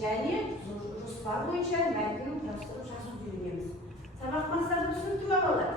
және жоспар бойынша мәтінін құрастырып жазуды үйренеміз. Сабақ мақсаты түсінікті ме балалар?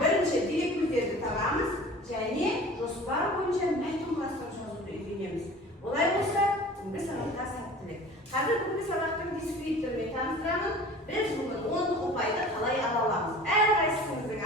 Бірінші дерек көздерді табамыз және жоспар бойынша мәтін құрастырып жазуды үйренеміз. Олай болса, бүгінгі сабаққа сәттілік. Қазір бүгінгі сабақтың дискрипторымен таныстырамын. Біз бүгін 10 ұпайды қалай ала аламыз? Әрқайсымыздың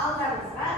алдарыңызға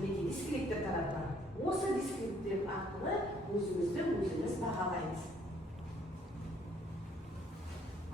дискриптор таратылады. Осы дискриптор арқылы өзімізді өзіміз бағалаймыз.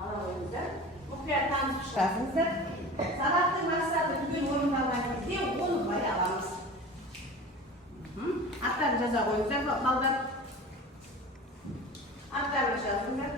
Ала қойыңыздар. Мұқият танысып шығасыңыздар. Сабақтың мақсаты бүгін орындалған кезде 10 ұпай аламыз. Аттарын жаза қойыңыздар, балдар. Аттарын жазыңыздар.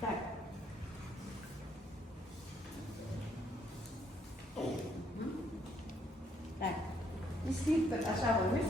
Так. Так. Дискриптор аша қойыңыз.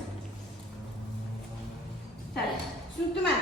Так. Түсінікті ме?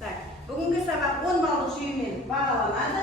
Так. Бүгінгі сабақ 10 балдық жүйемен бағаланады.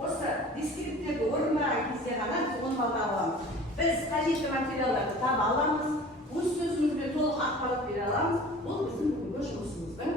Осы дискрипторды орындаған кезде ғана біз 10 балды аламыз. Біз қажетті материалдарды таба аламыз. Өз сөзімізде толық ақпарат бере аламыз. Бұл біздің бүгінгі жұмысымыздың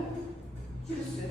жүрісі.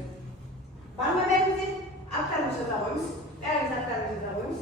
Бар ма бәріңізде? Аттарыңызды жаза қойыңыз. Бәріңіз аттарыңызды жаза қойыңыз.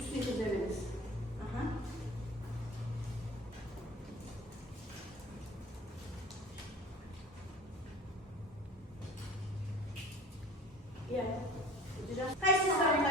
Үстіне жаза беріңіз. Қайсы сұрағын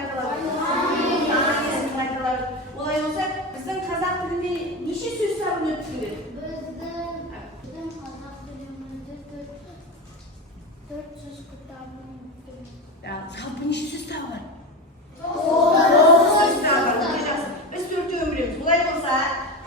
қайталар? Олай болса, біздің қазақ тілінде неше сөз табын өттіңдер? Біздің қазақ тілімізде 4 сөз кітабын өттім. Жалпы неше сөз табы бар? Біз 4-теуін білеміз. Олай болса,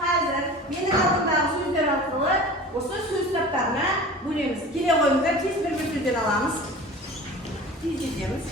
қазір менің алдымдағы сөздер арқылы осы сөз кітаптарына бөлеміз. Келе қойыңыздар, тез бір сөзден аламыз. Тез жетеміз.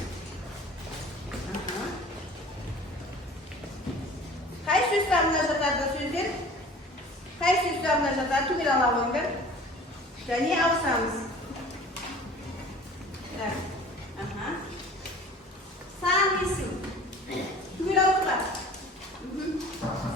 Қай сөз табына жатады сөздер? Қай сөз табына жатады? Түгел ала қойыңдар. Және ауысамыз. Сан есім. Түгел алыңдар.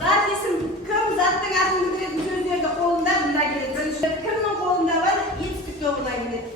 Зат есім. Кім заттың атын білдіретін сөздерді қолында мұнда келеді. Бірінші кімнің қолында бар? Етістік тобына келеді.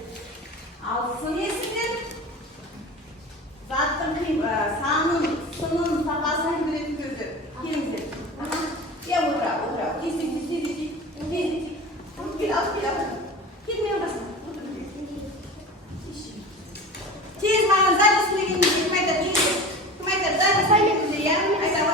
Ал сын есімден заттың санын, сынын, сапасын білдіретін сөздер. Келіңіздер. Я отыра. Есік. Келмей отырасың. Тез маған зат есім дегенде кім айтады? Кім айтады? Зат есім дегенде, я? Айтады.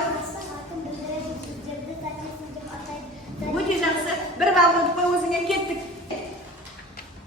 Өте жақсы. Бір бал болып қой өзіңе кеттік.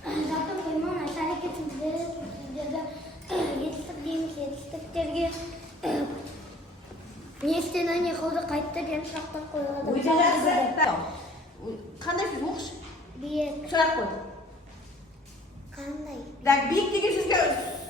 Затын қойман айта әрекетін білдіреді сөздерді етістік дейміз. Етістіктерге не істені, не қылды, қайтты деген сұрақтар қойылады. Өте жақсы. Қандай сөз оқышы? Биік. Сұрақ қой. Қандай? Биік деген сөзге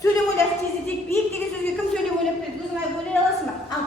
сөйлем ойлап тездетейік. Биік деген сөзге кім сөйлем ойлап береді? Өзің ойлай аласың ба? Ал.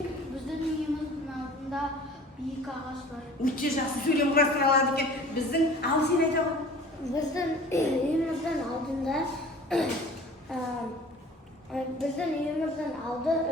Біздің үйіміздің алдында биік ағаш бар. Өте жақсы сөйлем құрастыра алады екен. Біздің ал сен айта ғой. Біздің үйіміздің алдында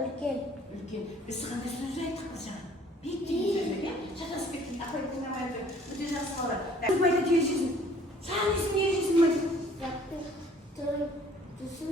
үлкен. Үлкен. Біз қандай сөз айттық біз жаңа? Биік деген сөзді, ке? Шатасып кеттің. Ақай тыңдамай тұр. Өте жақсы қалады. Кім айта тережесін? Сан есім ережесін ме? Заттың түрі, түсі,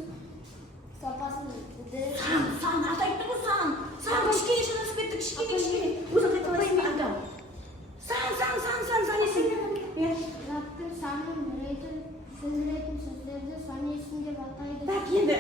сапасын білдіреді. Сан, аты айтты ғой сан. Сан, кішкене шатасып кетті, кішкене. Өзің қайталайсың ба? Сан есім. Заттың санын білдіретін сөздерді сан есім деп атайды. Так, енді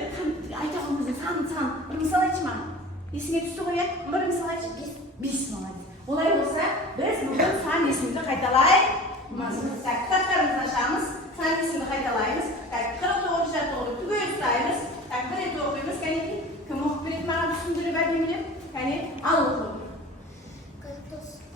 айта қойыңыздар, сан. Бір мысал айтшы ма? Есіңе түсті ғой, иә? Бір мысал айтшы. 5 молодец. Олай болса, біз бүгін сан есімді қайталаймыз. Кітаптарымызды ашамыз, сан есімді қайталаймыз. 49 жаттығуды түгел ұстаймыз. Бір рет оқимыз, кәнекей. Кім оқып береді маған түсіндіріп әдемілеп? Кәне, ал оқы.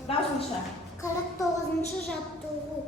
Даусың шығар. 49-шы жаттығу.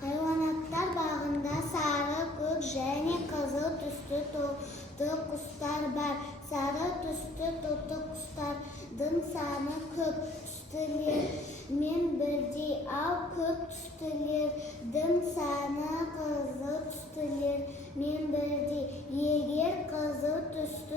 Хайуанаттар бағында сары, көк және қызыл түсті тоты құстар бар. Сары түсті тоты құстардың саны көп түстілермен бірдей, ал көк түстілердің саны қызыл түстілермен бірдей. Егер қызыл түсті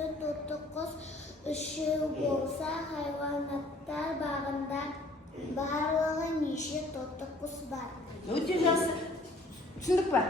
үшеу болса, хайванаттар бағында барлығы неше тоты құс бар? Өте жақсы. Түсіндік па?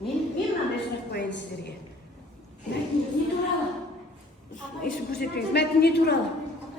Мен мынандай сұрақ қояйын сіздерге. Мәтін не туралы? Есіп көрсетпеңіз. Мәтін не туралы?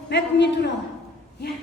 Мәтін не туралы? Иә?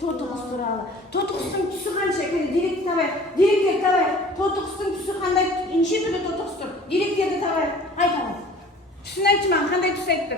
Тоты құс туралы. Тоты құстың түсі қанша? Деректі табайық. Деректер табайық. Тоты құстың түсі қандай? Неше түрлі тоты құс тұр? Деректерді табайық. Айтамыз. Түсін айтшы маған, қандай түс айтты?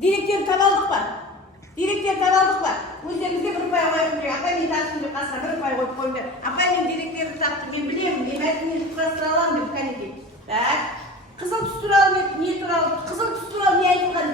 Деректер табалдық па? Деректер табалдық па? Өздеріңізге бір ұпай қойып керек. Апай мен тастым деп қасына бір ұпай қойып қойыңдар. Апай мен деректерді таптым, мен білемін, мен мәтінмен құрастыра аламын деп кәнекей. Так. Қызыл түс туралы не туралы? Қызыл түс туралы не айтылған?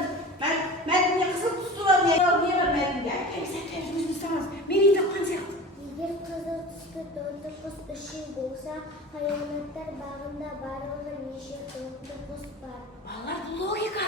Мәтінде қызыл түс туралы не бар мәтінде? Айтпаймыз, өзіміз табамыз. Мен үй тапқан сияқты. Егер қызыл түсті тоты құс үшеу болса, хайуанаттар бағында барлығы неше тоты құс бар? Балалар, бұл логика.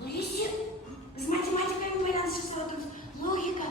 Бұл есеп. Біз математикамен байланыс жасап отырмыз. Логика.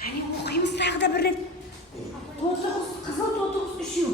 Кәне оқимыз тағы да бір рет. Тоты құс, қызыл тоты құс үшеу.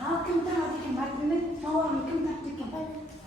Ал кім табады екен? Мәтіннің жауабын кім тапты екен?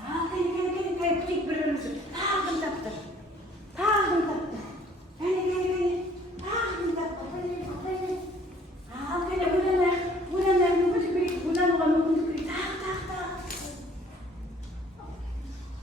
Ал кәне күтейік бір-бірімізді. Тағы кім тапты? Тағы кім тапты? Кәне. Тағы кім тапты? Ал кәне ойланайық, мүмкіндік берейік. Ойлануға мүмкіндік берейік. Тағы.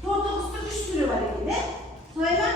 Тоты құстың үш түрі бар екен, де? Солай ма?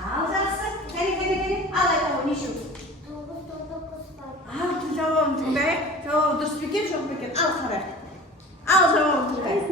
Ал жақсы. Кәне. Ал айтамын, нешеу? 9 тоты құс бар. Ал жауабын тыңдайық. Жауабы дұрыс па екен, жоқ па екен? Ал қарайық. Ал жауабын тыңдайық.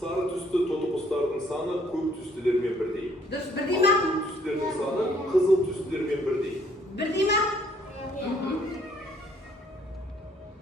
Сары түсті тоты құстардың саны көк түстілермен бірдей. Дұрыс, бірдей ма? Көк түстілердің саны қызыл түстілермен бірдей. Бірдей ма?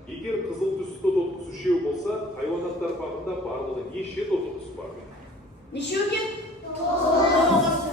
Егер қызыл түсті тоты құс үшеу болса, хайуанаттар бағында барлығы неше тоты құс бар? Нешеу екен? 9.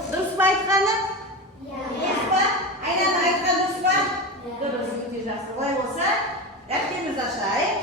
Дұрыс па айтқаны? Дұрыс па? Айнаны айтқан дұрыс па? Дұрыс, өте жақсы. Олай болса, дәптерімізді ашайық.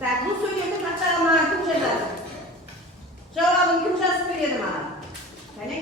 Так, бұл сөйлемді тақтаға маған кім жазады? Жауабын кім жазып береді маған? Кәне.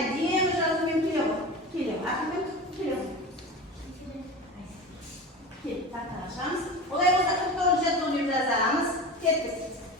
Әдемі жазумен келе ғой. Ақылмен келе ғой. Кел, тақтаға ашамыз. Олай болса 49 жаттығу деп жазамыз. Кеттік.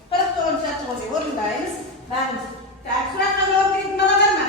49 жаттығу деп орындаймыз. Бағымыз. Так, сұраққа жауап беретін бала бар ма?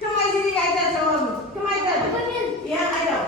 Кім Айзереге айтады жауабын? Кім айтады? Иә, айдау.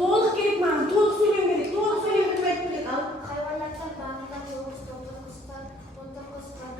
Толық керек маған, толық сөйлем керек. Толық сөйлем кім айтып береді? Ал. Хайуанаттар бағында 9 тоты құс бар.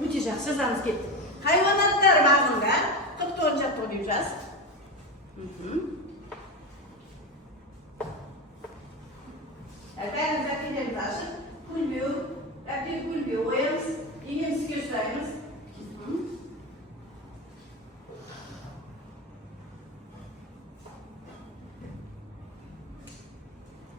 Өте жақсы жазамыз кетті. Хайуанаттар бағында 49 жаттығу деп жаз. Бәріміз дәптерімізді ашып, көлбеу қоямыз, денемізге ұстаймыз.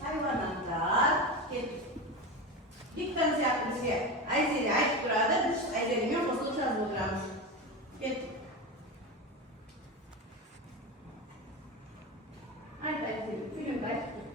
Hayvanatlar, dikkat yapın size. Ayzeli ayıp durada, biz Ayzeli'nin kosulu çalıp oturamız. Gel. Haydi Ayzeli, film ayıp dur.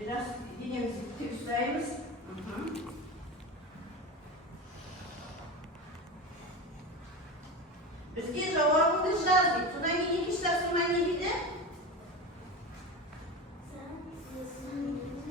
Biraz dinimizi üstleyimiz. Bizga javobni yozdik. So'ndan keyin ikkinchi dasturma ne deydi?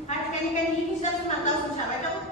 Qani ikkinchi dasturma tashlab aytaman.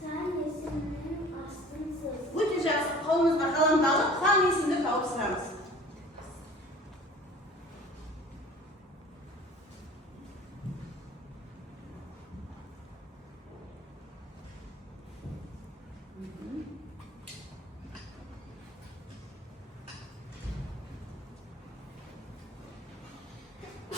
Sen resimlerin aslısız. O'ta yaxshi. Qo'limizga qalamni olib, fan esimni topib chiqamiz.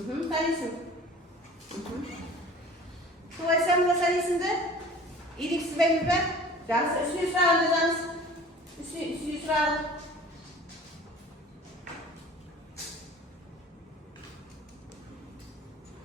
Tanисың. Су айтсам да танисың да? Еріксізбейміз бе? Жақсы, үстіне сұрағын жазамыз. Үстіне сұрағын.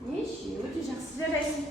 Неше, өте жақсы жарайсың.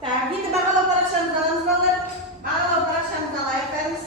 Так, енді бағалау парақшамызды аламыз балалар. Бағалау парақшамызды алайық бәріміз.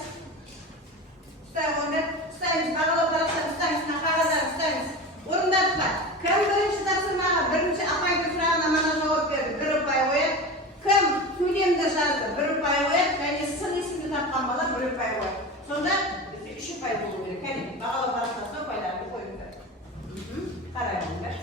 Ұстаймыз, бағалау парақшамызды ұстаймыз, мына қағаздарын ұстаймыз. Орындадық па? Кім бірінші тапсырмаға, бірінші апайдың сұрағына мана жауап берді, 1 ұпай қояды. Кім сөйлемді жазды, 1 ұпай қояды, және сын есімді тапқан бала 1 ұпай қояды. Сонда бізде 3 ұпай болу керек. Кәне, бағалау парақшасына ұпайларды қойыңдар. Қарай болыңдар.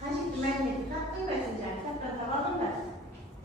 Қажетті мәліметті таптың ба сен жаңағы? Кітаптан таба алдың ба?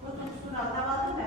Отырыс туралы таба алдың ба?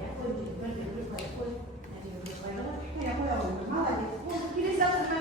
Иә, қой, бірде 1 ұпай қой. Нәтиже 1 ұпай қой. Иә, қоя қойыңдар. Молодец. Болды, келесі тапсырма.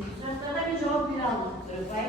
Сұрақтарға мен жауап бере алдым. 1 ұпай.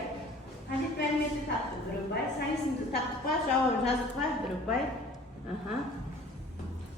Қажет мәліметті таптым. 1 ұпай. Сайысымды таптық па? Жауабын жаздық па? 1 ұпай.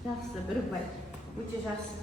Жақсы, 1 ұпай. Өте жақсы.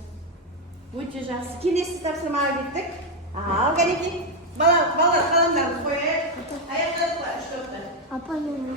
Өте жақсы. Келесі тапсырмаға кеттік. Ал, кәнекей. Балалар, қаламдарымыз қойайық. Аяқтадық па? 3 топта. Апа, мен.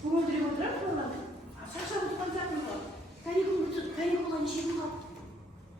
Көңілдірек отырамыз балалар. Шақшақ отырған сияқтымыз ғой. Каникулға неше күн қалды?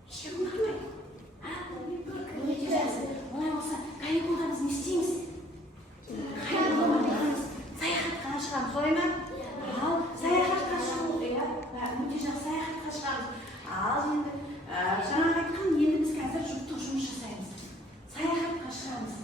Неше күн қалды? Өте жақсы. Олай болса, каникулда біз не істейміз? Саяхатқа шығамыз, солай ма? Ал, саяхатқа шығу. Өте жақсы саяхатқа шығамыз. Ал, енді жаңағы айтқан, енді біз қазір жұптық жұмыс жасаймыз. Саяхатқа шығамыз.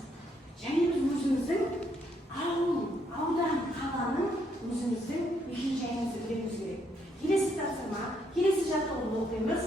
Және біз өзіміздің аудан, қаланың өзіміздің мекен-жайымызды білуіміз керек. Келесі тапсырма, келесі жаттығуды оқимыз.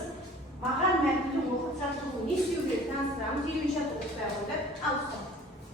Маған мәтінді оқып жаттығуды не істеу керек таныстырамыз. 20 жаттығу оқытай қойды. Ал, ұстап.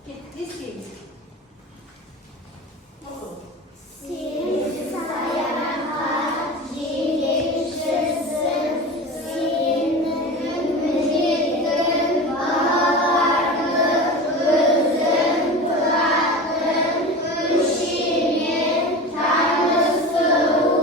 Кеттік, не істейміз? Сен саяхат жетекшісің, сенің міндетің балаларды өзің тұратын көшемен таныстыру.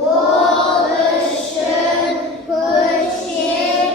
Ол үшін көше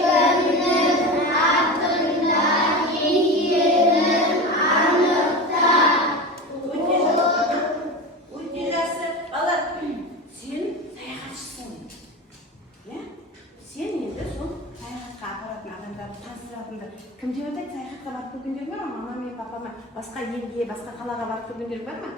кімнің атында екенін анықта. Өте жақсы. Балалар, сен саяхатшысың. Иә? Сен енді сол саяхатқа апаратын адамдарды таныстыратынды. Кім деп айтады? Саяхатқа барып көргендер бар ма? Мама мен папама басқа елге, басқа қалаға барып көргендер бар ма?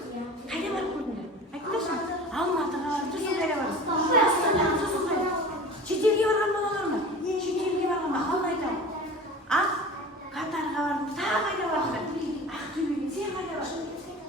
Қайда барып көрдіңдер? Айтыңдаршы. Алматыға барып, сосын қайда барып? Астанаға, сосын қайда? Шетелге барған балалар ма? Шетелге барған ма? Ал айтамын. Катарға бардым, тағы қайда бардым? Ақтөбеге, сен қайда бардың?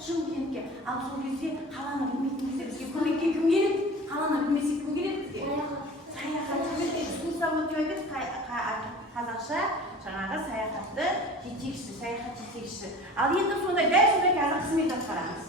Шымкентке. Ал сол кезде қаланы білмейтін кезде бізге көмекке кім келеді? Қаланы білмесе кім келеді бізге? Саяхатшы келеді. Тұсап өтіп айтады қазақша жаңағы саяхатты жетекшісі, саяхат жетекшісі. Ал енді сондай, дәл сондай қазір қызмет атқарамыз.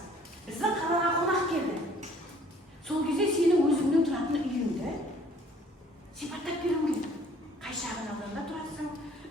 Біздің қалаға қонақ келді. Сол кезде сенің өзіңнің тұратын үйіңді сипаттап беруім керек. Қай шағын ауданда тұрасың?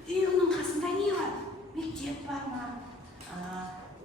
Үйіңнің қасында не бар? Мектеп бар ма?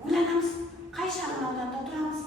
Ойланамыз. Қай шағын ауданда тұрамыз?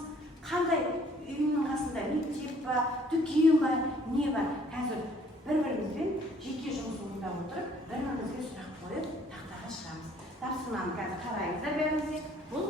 Қандай үйіңнің қасында мектеп бар, дүкен бар, не бар? Қазір бір-бірімізбен жеке жұмыс орында отырып, бір-бірімізге сұрақ қойып, тақтаға шығамыз. Тапсырманы қазір қараймыздар бәрімізде. Бұл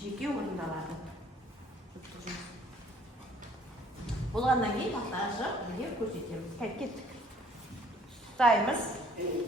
жеке орындалады. Болғаннан кейін тақтаға шығып, бірге көрсетеміз. Кеттік. Ұстаймыз.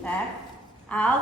Так. Ал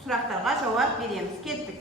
сұрақтарға жауап береміз. Кеттік.